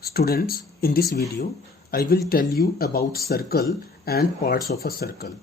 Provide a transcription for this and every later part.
Students, in this video, I will tell you about circle and parts of a circle.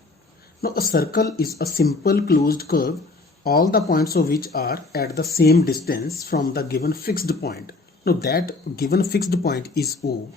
Now, a circle is a simple closed curve, all the points of which are at the same distance from the given fixed point. Now, that given fixed point is O.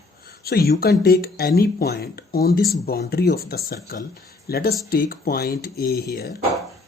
So, you can take any point on this boundary of the circle. Let us take point A here.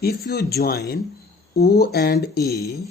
If you join O and A,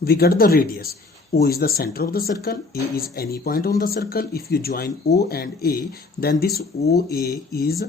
we get the radius. O is the center of the circle, A is any point on the circle. If you join O and A, then this OA is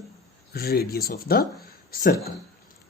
radius of the circle.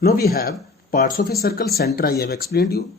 Now we have parts of a circle. Center I have explained you.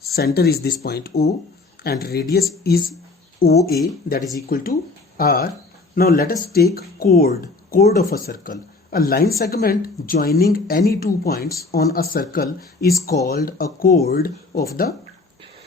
Center is this point O and radius is OA, that is equal to R. Now let us take chord of a circle. A line segment joining any 2 points on a circle is called a chord of the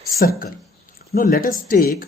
circle. Now let us take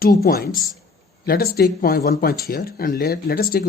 2 points. Let us take one point here and let us take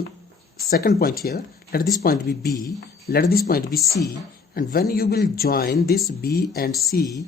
second point here. Let this point be B, let this point be C, and when you will join this B and C,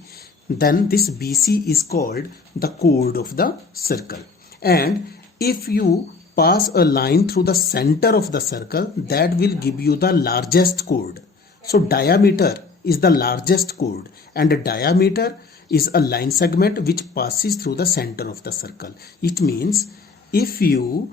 then this BC is called the chord of the circle. And if you pass a line through the center of the circle, that will give you the largest chord. So diameter is the largest chord, and a diameter is a line segment which passes through the center of the circle. It means if you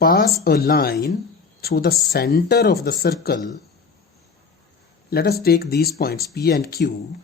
pass a line through the center of the circle, let us take these points P and Q,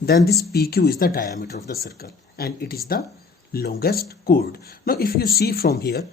then this PQ is the diameter of the circle and it is the longest chord. Now if you see from here,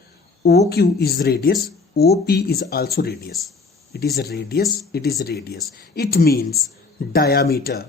OQ is radius, OP is also radius. It is radius, it is radius. It means diameter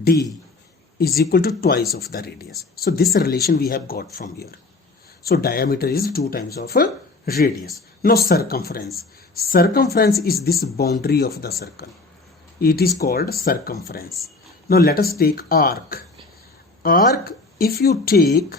D is equal to twice of the radius. So this relation we have got from here. So diameter is 2 times of a radius. Now circumference. Circumference is this boundary of the circle. It is called circumference. Now let us take arc. Arc, if you take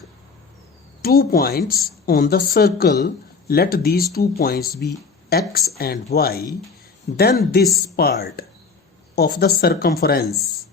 2 points on the circle, let these 2 points be X and Y, then this part of the circumference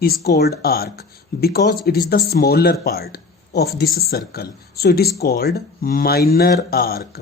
is called arc because it is the smaller part of this circle. So it is called minor arc.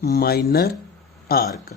Minor arc.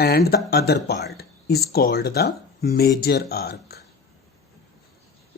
And the other part is called the major arc.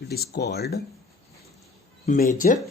It is called major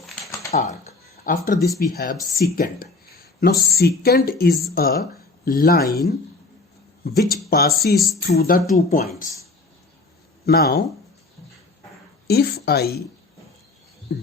arc. After this we have secant. Now secant is a line which passes through the 2 points. Now if I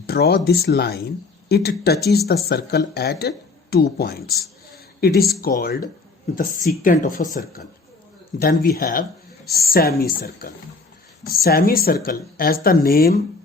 draw this line, it touches the circle at 2 points. It is called the secant of a circle. Then we have semicircle. Semicircle, as the name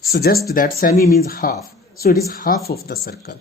suggests, that semi means half. So it is half of the circle.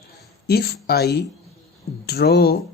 If I draw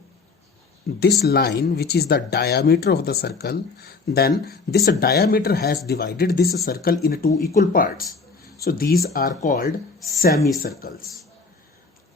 this line, which is the diameter of the circle, then this diameter has divided this circle into 2 equal parts. So these are called semicircles.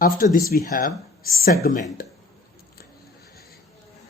After this we have segment.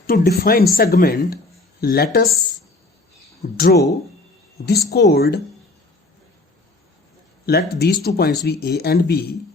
To define segment, let us draw this chord. Let these 2 points be A and B.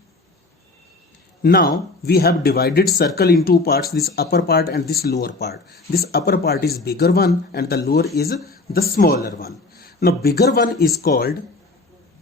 Now we have divided circle in 2 parts, this upper part and this lower part. This upper part is bigger one and the lower is the smaller one. Now bigger one is called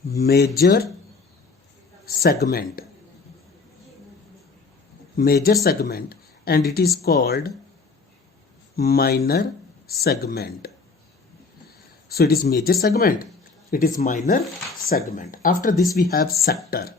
major segment. Major segment, and it is called minor segment. So it is major segment, it is minor segment. After this we have sector.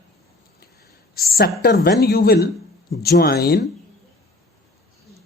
Sector, when you will join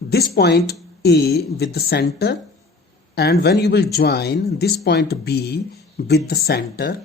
this point A with the center and when you will join this point B with the center,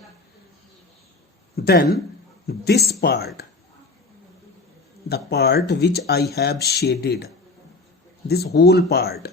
then this part, the part which I have shaded, this whole part,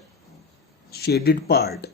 shaded part,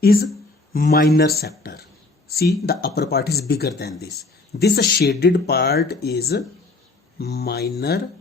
is minor sector. See, the upper part is bigger than this. This shaded part is minor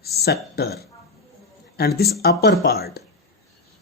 sector, and this upper part,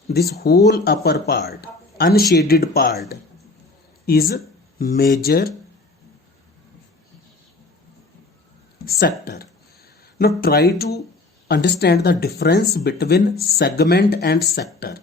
this whole upper part, unshaded part, is major sector. Now try to understand the difference between segment and sector.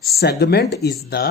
Segment is the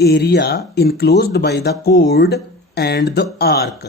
area enclosed by the chord, and the arc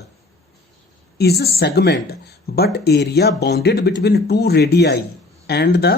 is a segment, but area bounded between two radii and the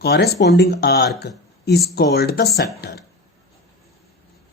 corresponding arc is called the sector.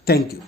Thank you.